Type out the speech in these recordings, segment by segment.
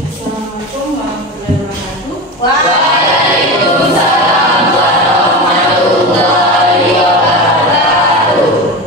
Assalamualaikum warahmatullahi wabarakatuh. Waalaikumsalam warahmatullahi wabarakatuh.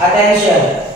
Attention.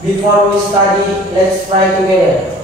Before we study, let's try together.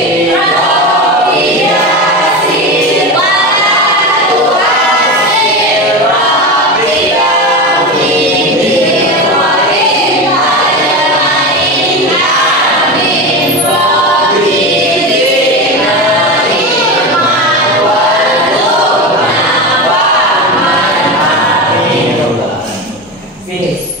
Finish.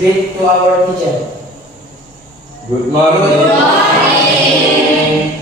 Greet to our teacher. Good morning.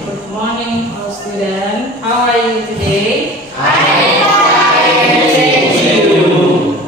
Good morning, all students. How are you today? Thank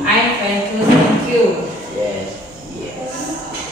I'm fine too, thank you. Yes.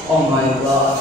Oh my God.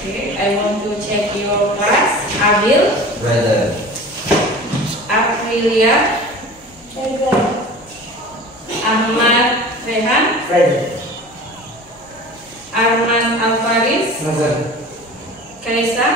Okay, I want to check your class. Abil, Brother. Aprilia, Ahmad Rehan, Present. Arman Alfaris, Present. Kaisa,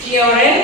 Fioren,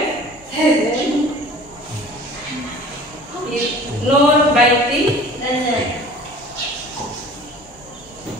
Nur Baiti,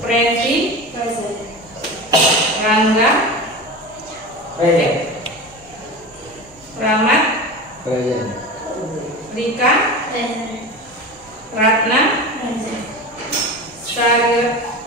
Preti, Rangga, Present. Rahmat, Present. Rika, Ratna,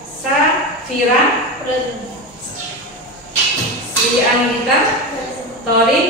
Safira, Sri Anggita, Torik.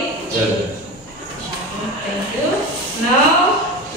Thank you. Now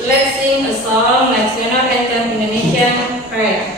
let's sing a song National Anthem Indonesian Prayer.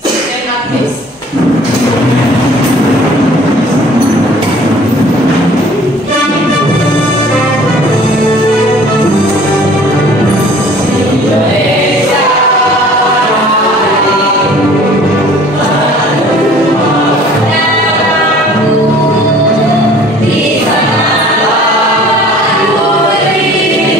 Stand up, please.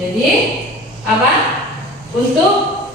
Jadi apa? Untuk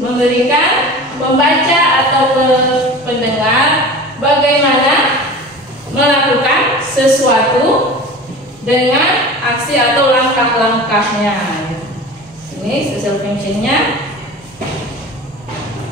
memberikan pembaca atau pendengar bagaimana melakukan sesuatu dengan aksi atau langkah-langkahnya. Ini social functionnya.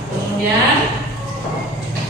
Kemudian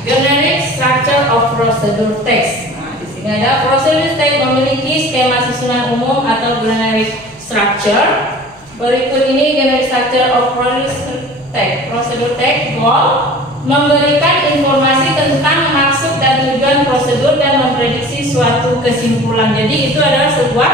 generic structure of procedure text. Nah, di sini Ini ada prosedur text memiliki skema susunan umum atau generic structure. Berikut ini generic structure of prosedur text. Prosedur text goal memberikan informasi tentang maksud dan tujuan prosedur dan memprediksi suatu kesimpulan. Jadi itu adalah sebuah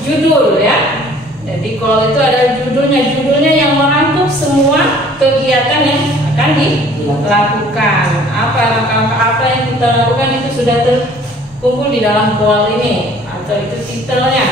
judul ya. Jadi goal itu adalah judulnya yang merangkum semua kegiatan yang akan dilakukan. Apa langkah-langkah apa yang kita lakukan itu sudah terkumpul di dalam goal ini, atau itu titelnya,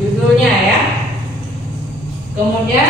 judulnya ya. Kemudian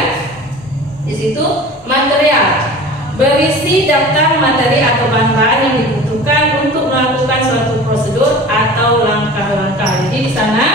di situ material berisi daftar materi atau bahan-bahan yang dibutuhkan untuk melakukan suatu prosedur atau langkah-langkah. Jadi di sana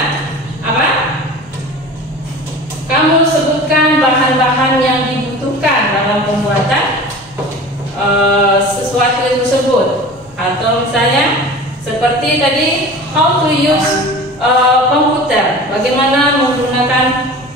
apa? Kamu sebutkan bahan-bahan yang dibutuhkan dalam pembuatan sesuatu tersebut, atau misalnya seperti tadi how to use komputer, bagaimana menggunakan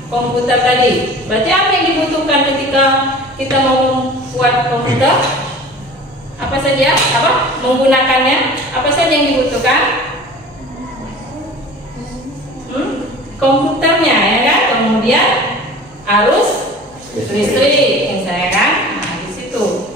komputer tadi. Berarti apa yang dibutuhkan ketika kita mau buat komputer? Apa saja? Apa menggunakannya? Apa saja yang dibutuhkan? Komputernya ya kan, kemudian arus listrik misalnya kan. Nah, di situ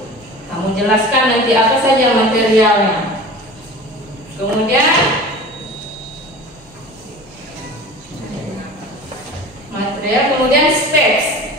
kamu jelaskan nanti apa saja materialnya. Kemudian material, kemudian steps,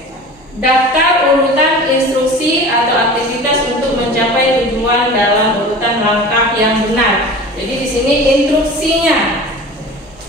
daftar urutan instruksi atau aktivitas untuk mencapai tujuan dalam urutan langkah yang benar. Jadi di sini instruksinya.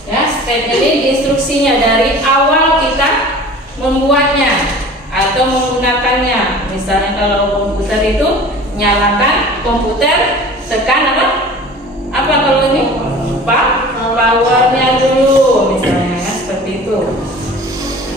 Ya, step ini instruksinya dari awal kita membuatnya atau menggunakannya. Misalnya kalau komputer itu nyalakan komputer, tekan apa? Apa kalau ini? Powernya dulu, misalnya ya, seperti itu.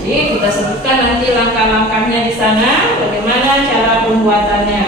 Jadi kita sebutkan nanti langkah-langkahnya di sana, bagaimana cara pembuatannya.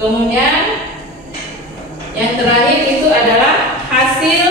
Kemudian yang terakhir itu adalah hasil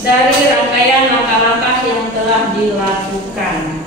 dari rangkaian langkah-langkah yang telah dilakukan.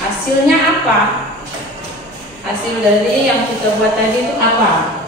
Hasilnya apa? Hasil dari yang kita buat tadi itu apa?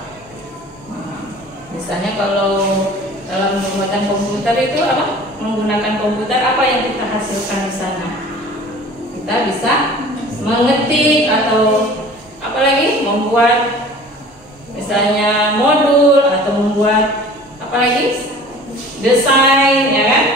Nah, misalnya kalau dalam pembuatan komputer itu apa? Menggunakan komputer, apa yang kita hasilkan di sana? Kita bisa mengetik atau apalagi membuat misalnya modul atau membuat apalagi desain ya kan.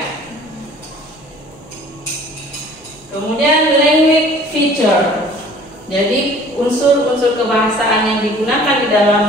Kemudian language feature, jadi unsur-unsur kebahasaan yang digunakan di dalam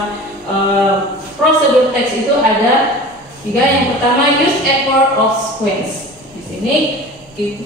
prosedur teks itu ada 3. Yang pertama use effort of sequence. Di sini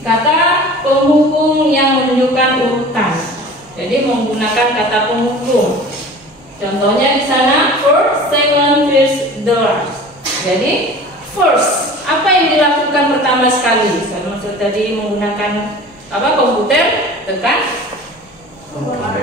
kata penghubung yang menunjukkan urutan. Jadi menggunakan kata penghubung. Contohnya di sana first, second, first, the last. Jadi first, apa yang dilakukan pertama sekali? Kalau maksud tadi menggunakan apa komputer, tekan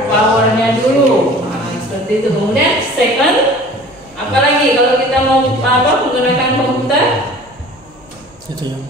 powernya dulu. Nah, seperti itu. Kemudian second, apalagi kalau kita mau apa menggunakan komputer? Itu yang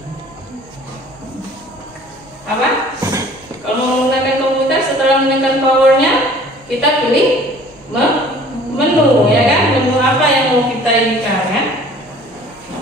Apa? Kalau mau menggunakan komputer, setelah menekan powernya, kita pilih menu ya kan, menu apa yang mau kita inikan kan.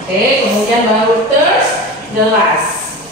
Oke, kemudian baru terus the last,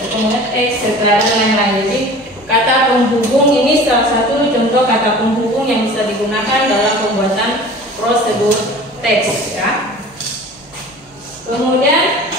kemudian etc. dan lain-lain. Jadi kata penghubung ini salah satu contoh kata penghubung yang bisa digunakan dalam pembuatan prosedur teks ya. Kemudian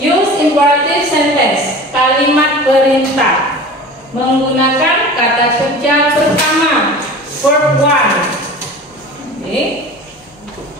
use imperative sentence, kalimat perintah, menggunakan kata kerja pertama, verb 1. Oke.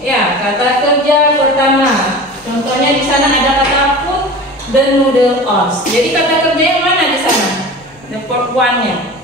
Ya, kata kerja pertama. Contohnya di sana ada kata put the noodle on. Jadi kata kerja yang mana di sana? The verb 1-nya.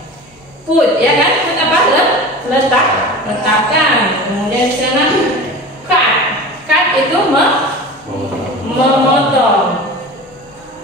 Put ya kan? Put apa? Letakkan. Kemudian di sana cut. Cut itu memotong.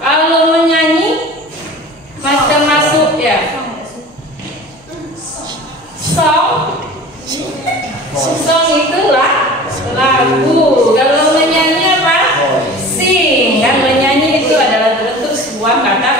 Kalau menyanyi macam masuk ya. Song itulah lagu. Kalau menyanyi apa? Sing. Kan menyanyi itu adalah bentuk sebuah kata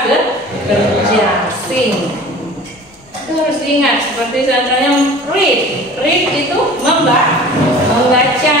kerja. Sing. Itu harus diingat. Seperti contohnya read. Read itu membaca.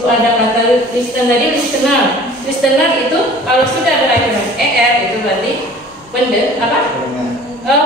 situ ada kata listen tadi, listener. Listener itu kalau sudah berakhir dengan er itu berarti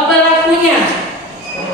pelakunya.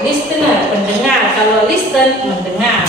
Listener pendengar. Kalau listen mendengar.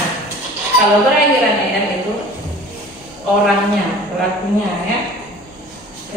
Kalau berakhiran er itu orangnya, pelakunya ya.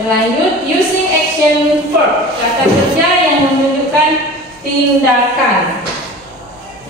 Lanjut, using action verb, kata kerja yang menunjukkan tindakan.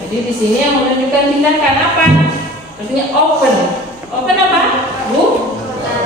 Jadi di sini yang menunjukkan tindakan apa? Artinya open. Open apa?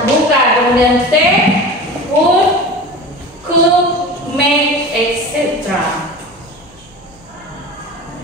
Buka. Kemudian take, put, cook, make, etc.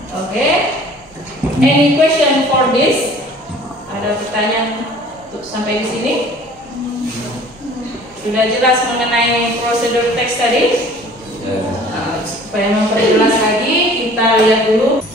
Oke. Any question for this? Ada pertanyaan untuk sampai di sini? Sudah jelas mengenai prosedur teks tadi? Supaya memperjelas lagi, kita lihat dulu.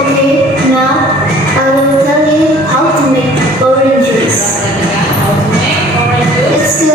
Okay, now I will tell you how to make orange juice. How to make orange juice?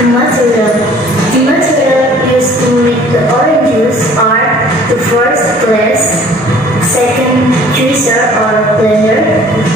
The material used to make the orange juice are the first glass, second juicer or blender,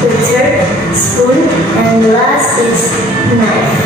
the third spoon, and the last is knife.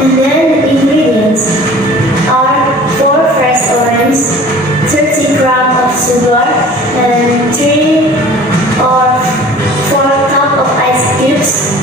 And then the ingredients are 4 fresh oranges, 30 grams of sugar, and 3 or 4 cups of ice cubes,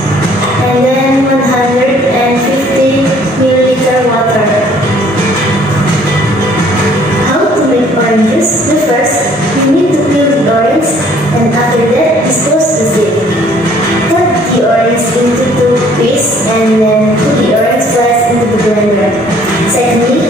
and then 150 milliliter water. How to make oranges? The first, you need to peel the orange, and after that, dispose the seed. Cut the orange into 2 pieces, and then put the orange slice into the blender. Secondly,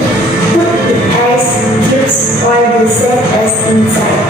put the ice cubes or the set as inside.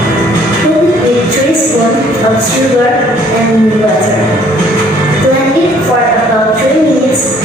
Put it with 3 spoons of sugar and water. Blend it for about 3 minutes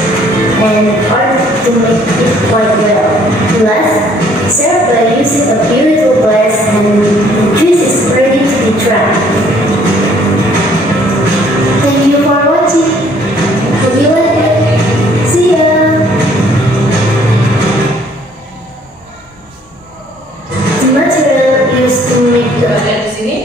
and order to make it quite well. Last, serve by using a beautiful glass and the juice is ready to be drunk. Thank you for watching. Hope you like it. See ya. The material used to make the Lihat di sini,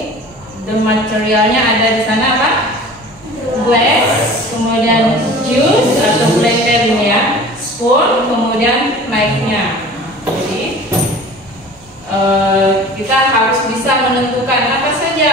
the materialnya ada di sana apa? Glass, kemudian juice atau blendernya, spoon, kemudian knife-nya. Jadi kita harus bisa menentukan apa saja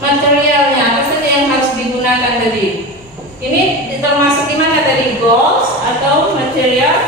materialnya, apa saja yang harus digunakan tadi. Ini termasuk di mana tadi? Goals atau material?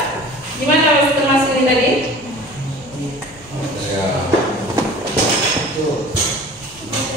Di mana termasuk ini tadi?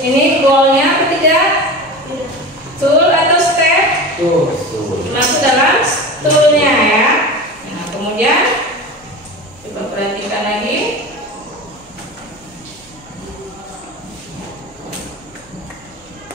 Ini goalnya apa tidak? Tool atau step? Masuk dalam toolnya ya. Nah, kemudian coba perhatikan lagi.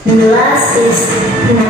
And the last is 30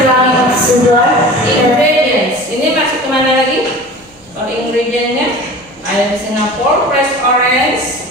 grams of sugar. Ingredients. Ini masuk kemana lagi? Kalau ingredientnya ada di sini 4 fresh orange,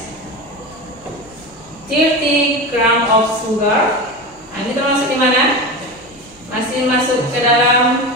30 gram of sugar. Nah, ini termasuk di mana? Masih masuk ke dalam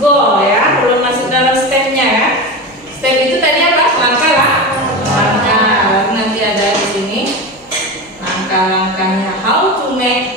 goal ya, belum masuk dalam stepnya ya. Step itu tadi apa? Langkah lah. Langkah. Nanti ada di sini langkah-langkahnya. How to make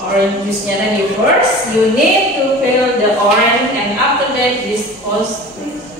orange juice-nya tadi. First, you need to peel the orange and after that dispose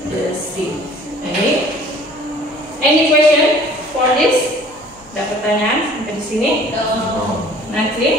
the seed. Okay. Any question for this? Ada pertanyaan sampai di sini? Nanti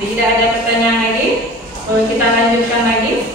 tidak ada pertanyaan lagi. Kita lanjutkan lagi.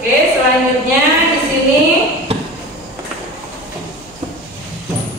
Oke, selanjutnya di sini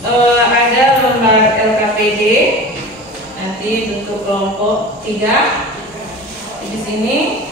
ada lembar LKPD. Nanti bentuk kelompok 3. Di sini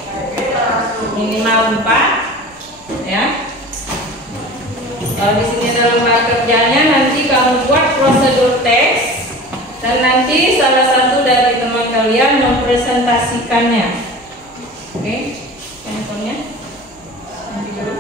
minimal 4, ya. Di sini ada lembar kerjanya. Nanti kamu buat prosedur teks dan nanti salah satu dari teman kalian mempresentasikannya. Oke, handphonenya nanti dulu.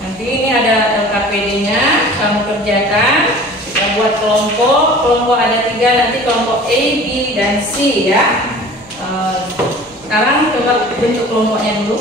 Nanti ini ada LKPD-nya, kamu kerjakan. Kita buat kelompok ada 3, nanti kelompok A, B, dan C ya. Sekarang coba bentuk kelompoknya dulu.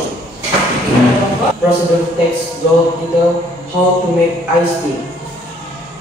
Procedure text goes detail how to make iced tea.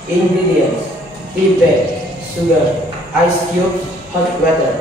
Ingredients: tea bag, sugar, ice cubes, hot water.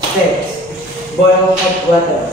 Steps: boil hot water.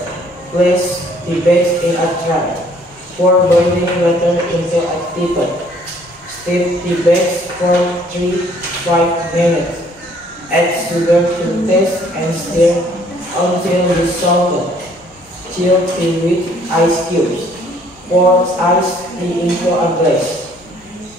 Place tea bags in a tray. Pour boiling water into a teapot. Steep tea bags for 3-5 minutes. Add sugar to taste and stir until dissolved. Chill tea with ice cubes. Pour iced tea into a glass.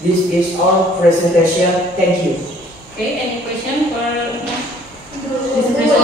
This is our presentation. Thank you. Okay, any question for this presentation?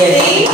Yes.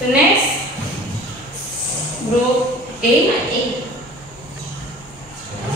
The next group A.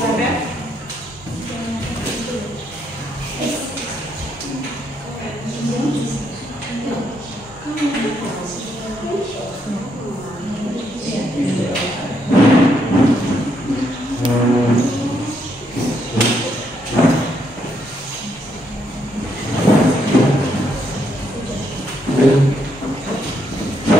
Sarah.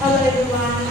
Hello everyone.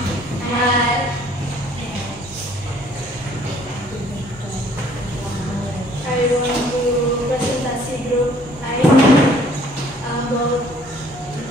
I want to presentasi group I about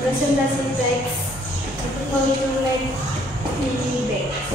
presentasi bags. How to make tea bags.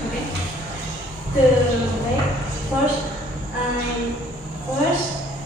Okay. The bag first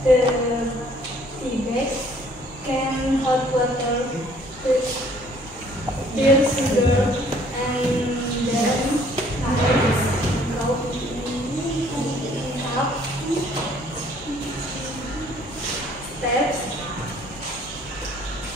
the tea bags can hot water with sugar and then cup steps.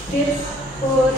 First put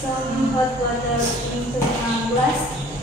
some hot water into a glass.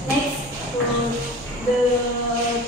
Next put the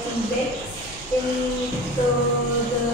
tea bags into the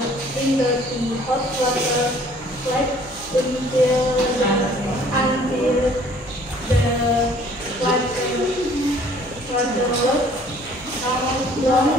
hot water like until the water long.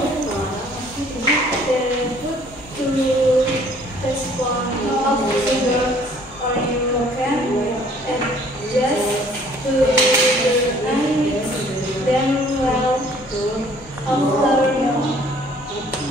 Then put 2 teaspoons of sugar, or you can adjust to the mix them well. After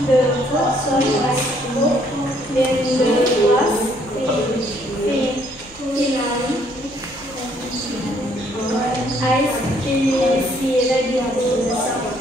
the fruit soda in the glass, ice tea ready to serve.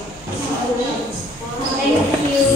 Thank you.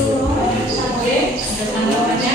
Oke, ada tanggapannya?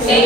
Oke,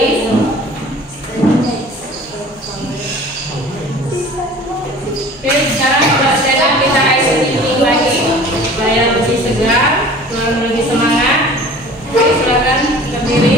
sekarang kita ice tea lagi supaya lebih segar, lebih semangat. Oke, silakan berdiri.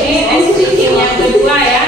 Ini ice cream yang kedua ya.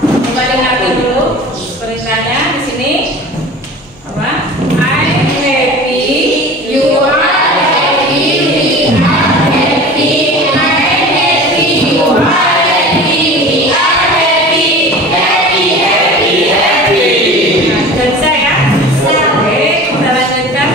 Coba dengarkan dulu perintahnya di sini. Apa? I'm happy, you are happy, we are happy, I'm happy, you are happy, we are happy, happy, happy, happy. Nah, sudah bisa ya? Oke, kita lanjutkan.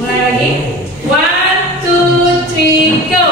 Mulai lagi. 1, 2, 3, go.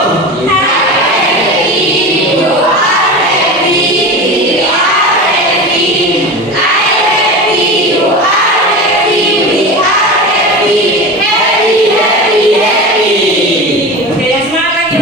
Oke, yang semangat lagi.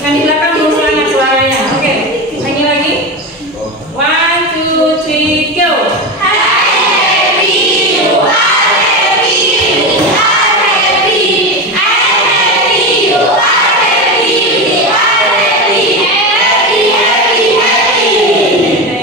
Yang di belakang belum semangat suaranya. Oke, lagi lagi. 1, 2, 3, go.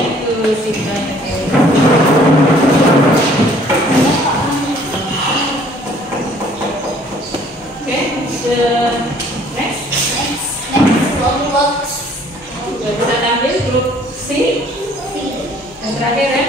Thank you, Sita. Oke, next. Sudah bisa tampil grup C. Yang terakhir ya.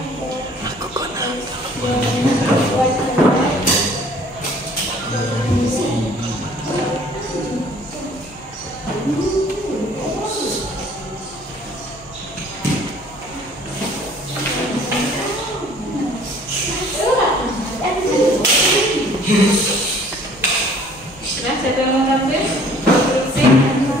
Sudah, siapa yang mau tampil? Instruksi, silakan.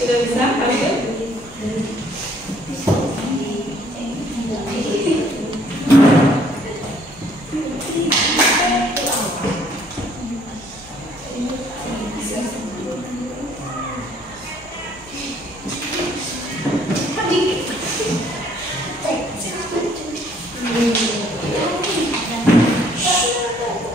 Sudah bisa ambil?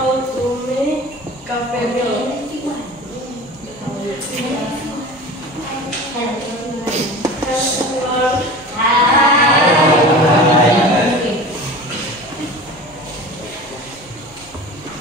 How to make cafe milk?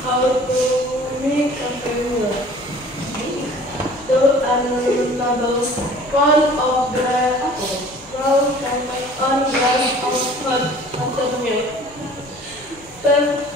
How to make cafe milk? 2 tablespoons of brown on glass of hot buttermilk. 10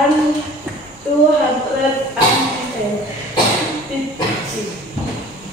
and 250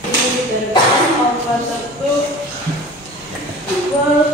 milliliters of water to boil.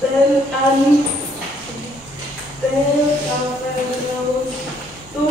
10 and 10 grams to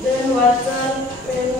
then water then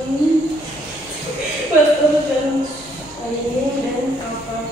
then cover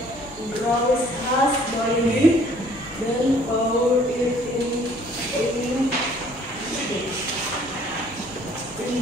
grounds has boiling, then pour it in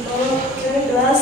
the glass,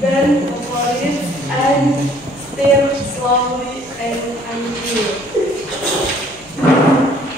then cover it and stir slowly until.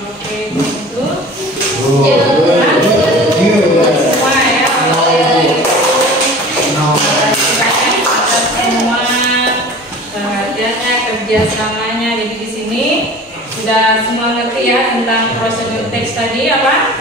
Oke, itu. Semua ya. Semua perhatiannya, kerjasamanya. Jadi di sini sudah semua ngerti ya tentang prosedur teks tadi apa?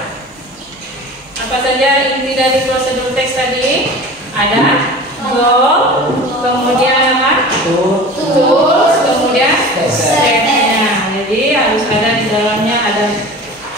Apa saja inti dari prosedur teks tadi? Ada goal, kemudian apa? Tools, kemudian step-nya. Jadi harus ada di dalamnya ada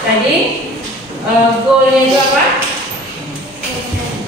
tadi goalnya itu apa?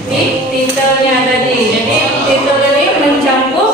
di titelnya tadi. Jadi titel ini mencakup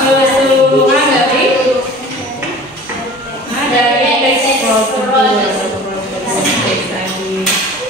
keseluruhan dari teks prosedur tadi.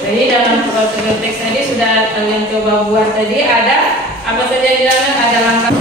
Jadi dalam prosedur teks tadi sudah kalian coba buat tadi, ada apa saja di dalamnya, ada langkah.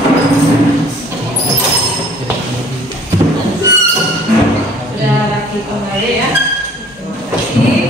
Sudah lagi kembali ya. Terima kasih.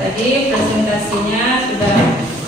Tadi presentasinya sudah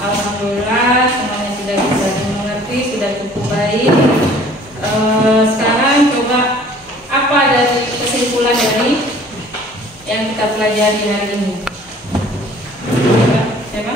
alhamdulillah semuanya sudah bisa dimengerti, sudah cukup baik. Sekarang coba apa dari kesimpulan dari yang kita pelajari hari ini? Siapa?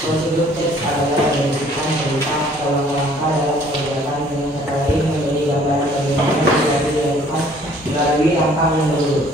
Prosedur teks adalah menunjukkan tentang langkah-langkah dalam perjalanan dengan kata lain memberi gambaran bagaimana sesuatu dilakukan melalui langkah yang berikut.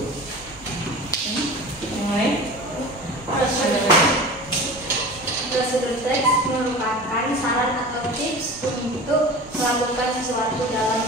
Yang lain? Prosedur teks merupakan saran atau tips untuk melakukan sesuatu dalam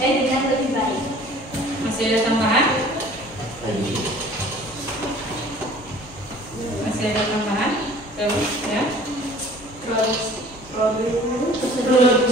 dengan lebih baik. Masih ada tambahan? Masih ada tambahan? Ya. Prosedur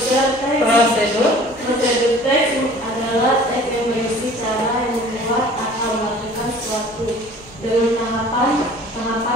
teks adalah teks yang berisi cara yang membuat akan melakukan sesuatu dengan tahapan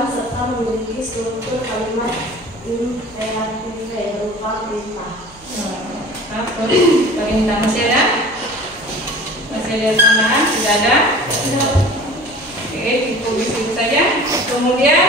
serta memiliki struktur kalimat imperatif berupa perintah. Perintah masih ada? Masih ada tambahan? Tidak ada? Oke, ditulis itu saja. Kemudian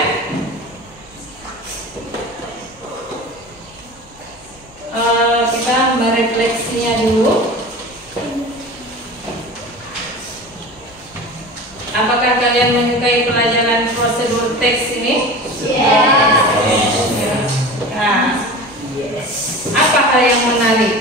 kita merefleksinya dulu. Apakah kalian menyukai pelajaran prosedur teks ini? Nah, apa hal yang menarik?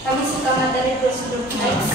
Kami suka materi prosedur teks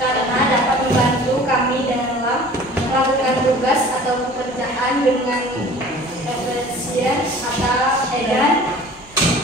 karena dapat membantu kami dalam melakukan tugas atau pekerjaan dengan efisien atau edan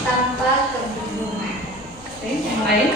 tanpa kebingungan. Yang lain?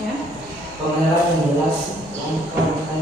Ya. Pengenalan yang jelas, langkah-langkah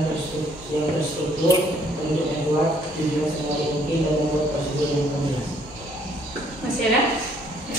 yang terstruktur untuk membuat tujuan semakin mungkin dan membuat prosedur yang jelas. Masih ada? Ya.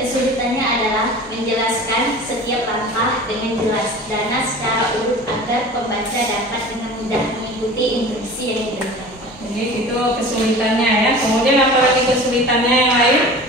Kesulitannya adalah menjelaskan setiap langkah dengan jelas dan secara urut agar pembaca dapat dengan mudah mengikuti instruksi yang diberikan. Jadi itu kesulitannya ya. Kemudian apa lagi kesulitannya yang lain?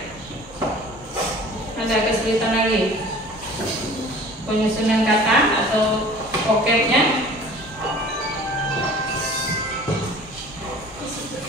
Ada kesulitan lagi? Penyusunan kata atau vocabnya?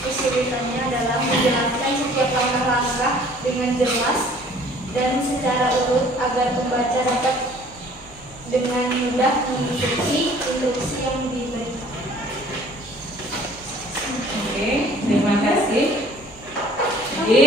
Kesulitannya adalah menjelaskan setiap langkah-langkah dengan jelas dan secara urut agar pembaca dapat dengan mudah mengikuti instruksi yang diberikan. Oke, terima kasih. Jadi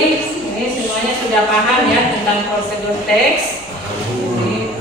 ini semuanya sudah paham ya tentang prosedur teks. Jadi,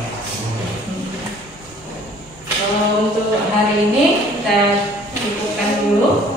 untuk hari ini kita cukupkan dulu.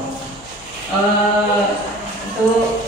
Untuk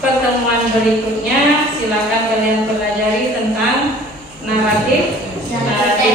pertemuan berikutnya silakan kalian pelajari tentang naratif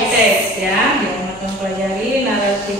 teks ya. Yang akan pelajari naratif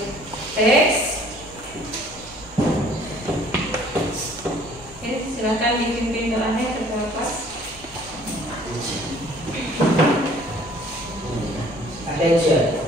teks. Oke, silakan dipimpin jalannya ke kelas. Attention.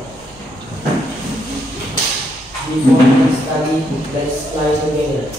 Before we study, let's fly together.